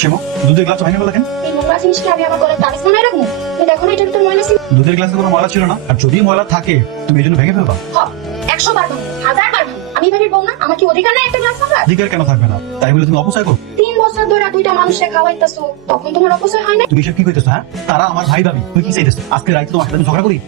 শিমু, দুধের গ্লাস ভেঙে গেল কেন? এই নোংরা জিনিসটা আমি আমার গলায় তাবিজ বানায় রাখবো? দেখো না, এটার ভিতর ময়লা ছিল। দুধের গ্লাসে কোনো ময়লা ছিল না, আর যদি ময়লা থাকে তুমি এই জন্য ভেঙে ফেলবা। 100 বার ভাঙো, 1000 বার ভাঙো, আমি বাড়ির বউ না? আমার কি অধিকার নাই একটা গ্লাস ভাঙার? অধিকার কেন থাকবে না? তাই বলে তুমি অপচয় করো? 3 বছর ধরে দুইটা মানুষে খাওয়াইতাছো, তখন তোমার অপচয় হয় না? তুমি এসব কি কইতেছো? হ্যাঁ, তারা আমার ভাই ভাবি, তুই কি চাইতেছো? আজকে রাইতে তোমার সাথে আমি ঝগড়া করি?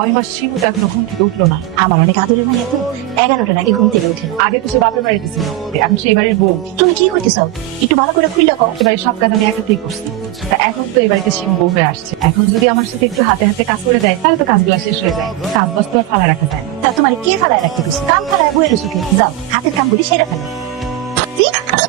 আমি মাস শিমু তো এখনো ঘুম থেকে উঠলো না। আমার অনেক আদরের মাইয়া তো 11টার আগে ঘুম থেকে উঠে। আগে তো সে বাপের বাড়িতে ছিল, এখন সেই বাড়ির বউ। তুমি কি করতেছ? একটু ভালো করে খুললে কও। এবারে সব কাজ আমি একাতেই করছি। তা এখন তো এই বাড়িতে শিমু বউ হয়ে আসছে, এখন যদি আমার সাথে একটু হাতে হাতে কাজ করে দেয় তাহলে তো কাজগুলো শেষ হয়ে যায়। কাজ বাজ তো আর ফালা রাখা যায় না। তা তোমার কে ফালায় রাখতে গেছে? কাম ফালায় বইয়ের সুখে যাও, হাতের কামগুলি সেরে ফেলো।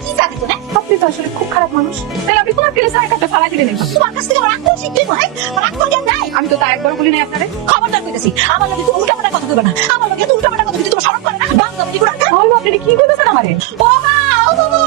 কি জানি তো না, আপনি তো আসলে খুব খারাপ মানুষ। তাহলে আপনি তোমার ফিরে চায়ের কাপটা ফালাই দিলেন। তোমার কাছ থেকে আমার আত্ম শিখতে হয়, আমার আত্মজ্ঞান নাই। আমি তো তার একবার বলি নাই আপনারে। খবরদার কইতেছি, আমার লগে তুমি উল্টাপাল্টা কথা কইবা না। আমার লগে তো উল্টাপাল্টা কথা কইতে তোমার শরম করে না? বাংলাদেশি গুড়া খা। তাহলে আপনি কি করতেছেন আমারে? ও মা, ও বাবা,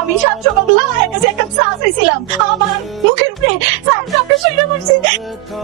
আমি 700 বাংলা কাছে একটা চা চাইছিলাম, আমার মুখের উপরে চায়ের কাপটা সইরা পড়ছে।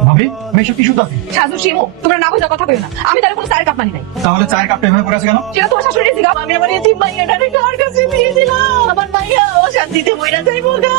ভাবি, আমি এসব কি শুনতাছি? সাজু শিমু, তোমরা না বোঝা কথা কইও না। আমি তার কোনো চায়ের কাপ মানি নাই। তাহলে চায়ের কাপটা এভাবে পড়ে আছে কেন? সেটা তোমার শাশুড়ি দিগা। আমি আমার এতিম মাইয়াটারে কার কাছে দিয়ে দিলাম? আমার মাইয়া অশান্তিতে মইরা যাইবো গা।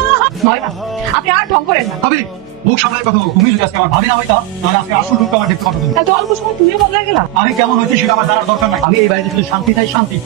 নয় না, আপনি আর ঢং করেন না। ভাবি, মুখ সামলায় কথা বলো। তুমি যদি আজকে আমার ভাবি না হইতা, তাহলে আজকে আসল রূপটা আমার দেখতে পারতো তুমি। তাহলে তো অল্প সময় তুমিও বদলে গেলা। আমি কেমন হয়েছি সেটা আমার জানার দরকার নাই। আমি এই বাড়িতে শুধু শান্তি চাই, শান্তি।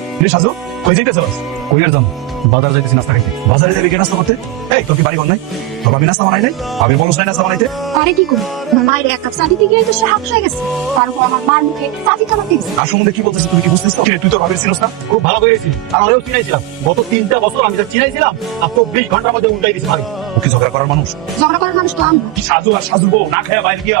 রে সাজু, কই যাইতেছস? কই আর যাম? বাজার যাইতেছি নাস্তা খাইতে। বাজারে যাবি কে নাস্তা করতে? এই, তোর কি বাড়ি ঘর নাই? তোর ভাবি নাস্তা বানাই নাই? ভাবি বলছ নাই নাস্তা বানাইতে? আরে কি করবো, আমার মায়ের 1 কাপ চা দিতে গিয়ে তো সে হাফ হয়ে গেছে। তারপর আমার মার মুখে চাবি খাবার দিয়েছে। আর সম্বন্ধে কি বলতেছিস তুমি কি বুঝতেছিস? তুই তো ভাবির ছিলস না? খুব ভালো করেছিস। আর আমিও চিনাইছিলাম। গত 3টা বছর আমি যা চিনাইছিলাম, আর 24 ঘন্টার মধ্যে উল্টাই দিছি ভাই। ওকে ঝগড়া করার মানুষ। ঝগড়া করার মানুষ তো আমি। সাজু আর সাজু বউ না খেয়ে বাইরে গিয়া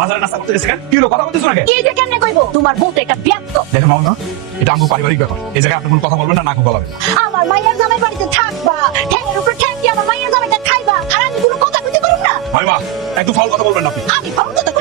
বাজারে নাস্তা করতে গেছে কেন? কি হলো, কথা বলতেছ না কেন? কি যে কেমনে কইবো? তোমার বউ তো একটা ব্যক্ত। দেখেন মামা, এটা আমার পারিবারিক ব্যাপার। এই জায়গায় আপনি কোনো কথা বলবেন না, নাকও গলাবেন না। আমার মাইয়ার জামাই বাড়িতে থাকবা, ঠ্যাঙের উপর ঠ্যাং দিয়ে আমার মাইয়ার জামাইটা খাইবা, আর আমি কোনো কথা কইতে পারুম না? ভাই মা, একটু ফাউল কথা বলবেন না আপনি। আমি ফাউল কথা